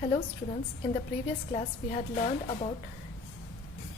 Hello students, in the previous class we had learned about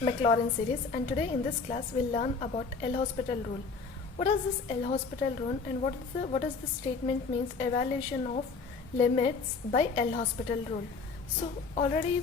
Maclaurin series, and today in this class we'll learn about L'Hospital rule. What is this L'Hospital rule and what does this statement means, evaluation of limits by L'Hospital rule. So already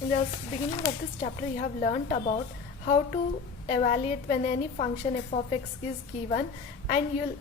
in the beginning of this chapter you have learned about how to evaluate when any function f of x is given, and you'll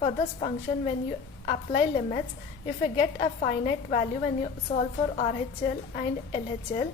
for this function when you apply limits, if you get a finite value when you solve for RHL and LHL.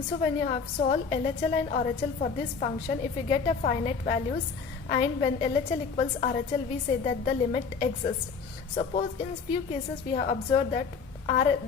So when you have solved LHL and RHL for this function, if you get a finite values and when LHL equals RHL, we say that the limit exists. Suppose in few cases we have observed that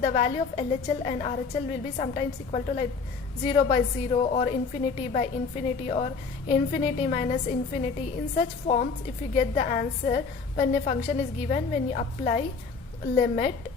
the value of LHL and RHL will be sometimes equal to like 0 by 0 or infinity by infinity or infinity minus infinity. In such forms, if you get the answer when a function is given, when you apply limit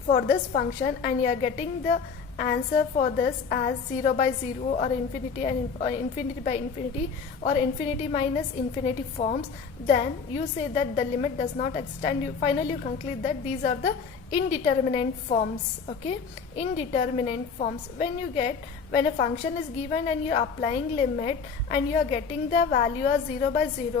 for this function and you are getting the answer for this as 0 by 0 or infinity and infinity by infinity or infinity minus infinity forms, then you say that the limit does not exist, and you finally conclude that these are the indeterminate forms. Okay, indeterminate forms. When a function is given and you are applying limit and you are getting the value as 0 by 0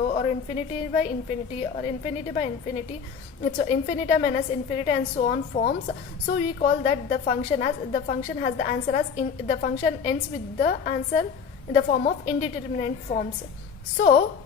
or infinity by infinity or infinity by infinity, it's infinity minus infinity and so on forms, so we call that the function has the answer as the function ends with the answer in the form of indeterminate forms. So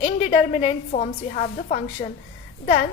indeterminate forms we have the function. Then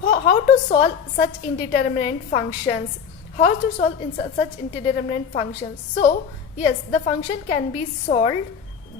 how to solve such indeterminate functions? How to solve in such indeterminate functions? So yes, the function can be solved,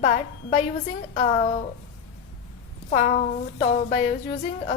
but by using a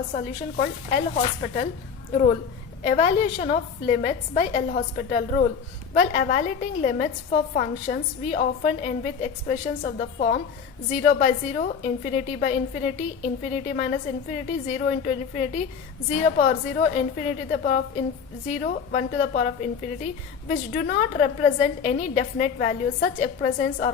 solution called L'Hospital rule. Evaluation of limits by L'Hospital rule. While evaluating limits for functions, we often end with expressions of the form 0 by 0, infinity by infinity, infinity minus infinity, 0 into infinity, 0 power 0, infinity to the power of 0, 1 to the power of infinity, which do not represent any definite value. Such expressions are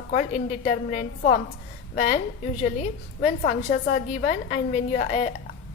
called indeterminate forms. When functions are given and when you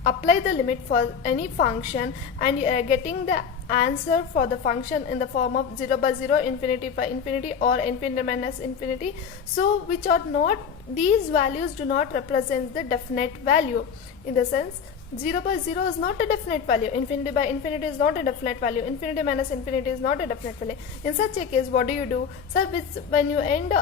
apply the limit for any function and you are getting the answer for the function in the form of 0 by 0, infinity by infinity or infinity minus infinity, so which are not, these values do not represent the definite value. In the sense, 0 by 0 is not a definite value, infinity by infinity is not a definite value, infinity minus infinity is not a definite value. In such a case, what do you do? So when you end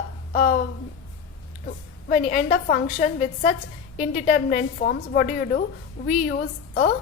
a function with such indeterminate forms, what do? We use a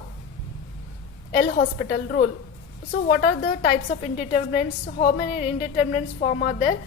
L'Hospital rule. So what are the types of indeterminates? How many indeterminates form are there?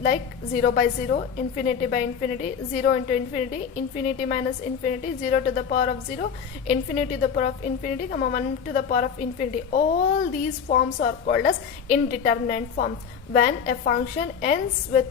Like 0 by 0, infinity by infinity, 0 into infinity, infinity minus infinity, 0 to the power of 0, infinity to the power of infinity, 1 to the power of infinity. All these forms are called as indeterminate forms. When a function ends with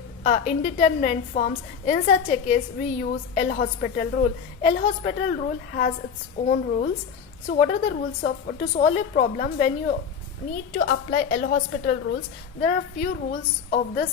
indeterminate forms, in such a case we use L'Hospital rule. L'Hospital rule has its own rules. So what are the rules to solve a problem when you need to apply L'Hospital rules? There are few rules of the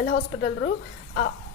L'Hospital rule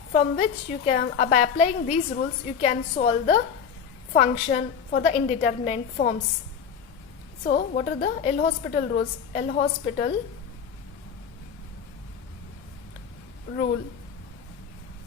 from which you can, by applying these rules, you can solve the function for the indeterminate forms. So what are the L'Hospital rules? L'Hospital rule.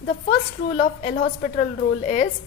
The first rule of L'Hospital rule is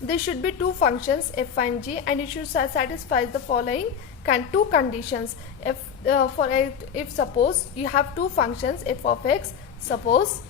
there should be two functions f and g, and it should satisfy the following two conditions. If suppose you have two functions f of x, suppose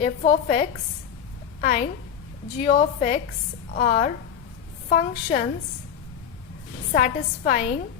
f of x and g of x are functions satisfying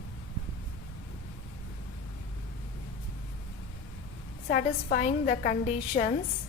the conditions.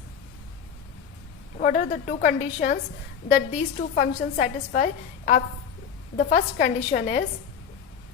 What are the two conditions that these two functions satisfy? The first condition is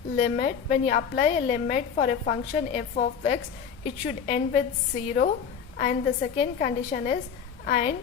limit. When you apply a limit for a function f of x, it should end with 0. And the second condition is, and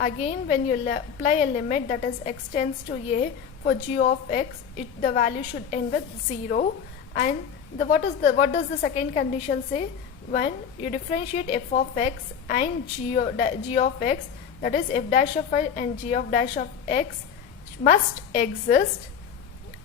again when you apply a limit, that is x tends to a, for g of x, the value should end with 0. And what does the second condition say? When you differentiate f of x and g of x, that is f dash of y and g of dash of x must exist,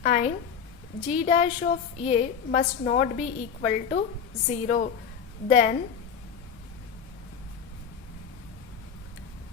and g dash of a must not be equal to 0. Then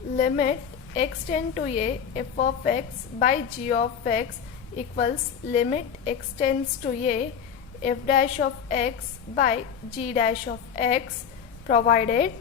limit x tend to a f of x by g of x equals limit x tends to a f dash of x by g dash of x, provided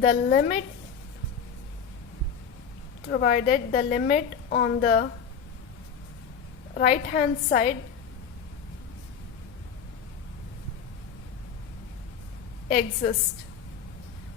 the limit on the right hand side exists.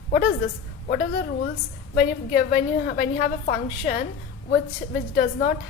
What is this? What are the rules when you have a function which does not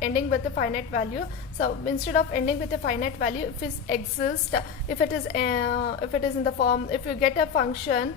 ending with a finite value? So instead of ending with a finite value, if it exists, if it is in the form, if you get a function,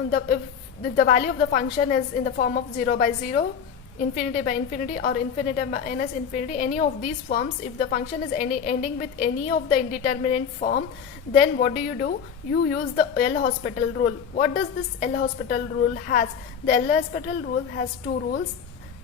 if the value of the function is in the form of 0 by 0, infinity by infinity, or infinity minus infinity, any of these forms, if the function is ending with any of the indeterminate form, then what do? You use the L'Hospital rule. What does this L'Hospital rule has? The L'Hospital rule has two rules.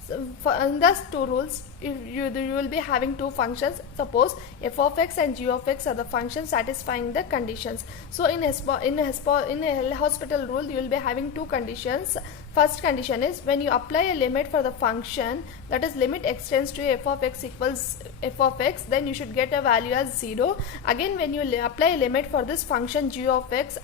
So in those two rules, you will be having two functions. Suppose f of x and g of x are the functions satisfying the conditions. So in L'Hospital rule, you will be having two conditions. First condition is when you apply a limit for the function, that is limit x tends to f of x equals f of x, then you should get a value as 0. Again, when you apply a limit for this function g of x,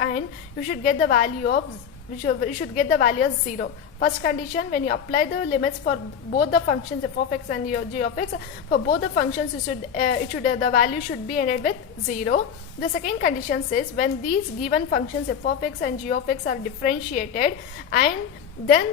and you should get the value of you should get the value as 0. First condition, when you apply the limits for both the functions f of x and g of x, for both the functions the value should be ended with 0. The second condition says when these given functions f of x and g of x are differentiated, and then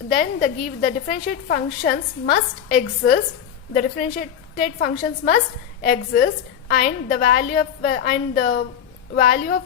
the differentiated functions must exist. The differentiated functions must exist, and the value of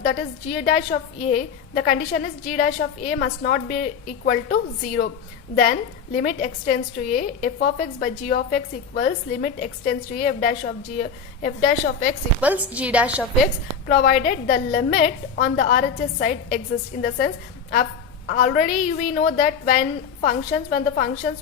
that is g dash of a, the condition is g dash of a must not be equal to 0. Then limit x tends to a f of x by g of x equals limit x tends to a f dash of x equals g dash of x, provided the limit on the RHS side exists. In the sense, already we know that when the functions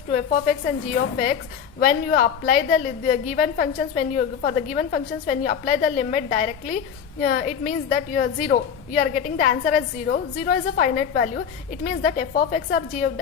to f of x and g of x, when you apply the given functions, when you apply the limit directly, it means that you are 0. You are getting the answer as 0. 0 is a finite value. It means that f of x or g of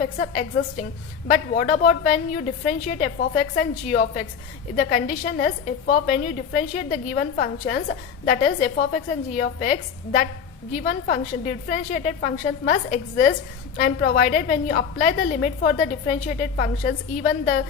x are existing. But what about when you differentiate f of x and g of x? The condition is when you differentiate the given functions, that is f of x and g of x, that given function differentiated functions must exist, and provided when you apply the limit for the differentiated functions, even the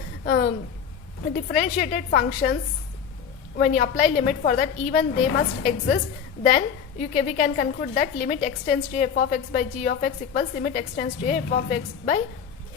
differentiated functions, when you apply limit for that, even they must exist, then we can conclude that limit x tends to f of x by g of x equals limit x tends to f of x by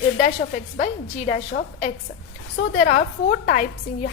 f dash of x by g dash of x. So there are four types you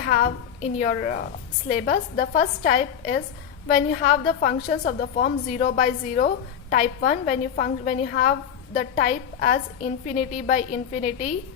have in your syllabus. The first type is when you have the functions of the form 0 by 0. Type 1, when you have the type as infinity by infinity.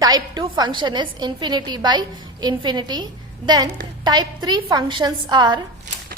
Type 2 function is infinity by infinity. Then type 3 functions are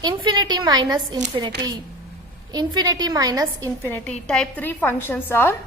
infinity minus infinity. Infinity minus infinity. Type 3 functions are,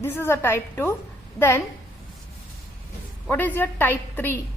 this is a type 2. Then what is your type 3?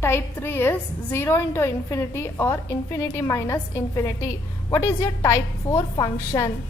Type 3 is 0 into infinity or infinity minus infinity. What is your type 4 function?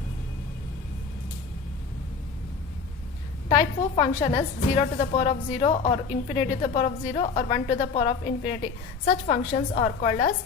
Type 4 function is 0 to the power of 0 or infinity to the power of 0 or 1 to the power of infinity. Such functions are called as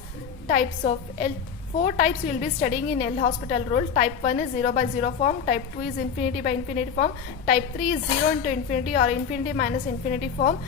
types of L. 4 types you will be studying in L'Hospital rule. Type 1 is 0 by 0 form. Type 2 is infinity by infinity form. Type 3 is 0 into infinity or infinity minus infinity form.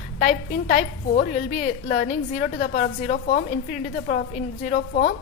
In type 4 you will be learning 0 to the power of 0 form, infinity to the power of 0 form,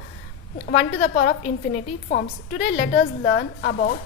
1 to the power of infinity forms. Today let us learn about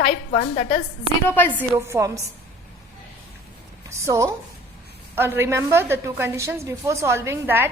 type 1, that is 0 by 0 forms. So remember the two conditions before solving that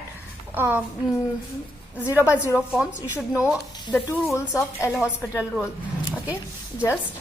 0 by 0 forms. You should know the two rules of L'Hospital rule. Okay, just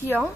here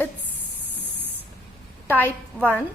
it's type 1,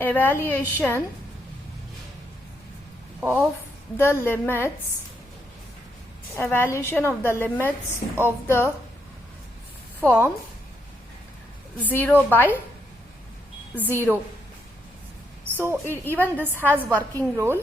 evaluation of the limits of the form 0 by 0. So even this has working role.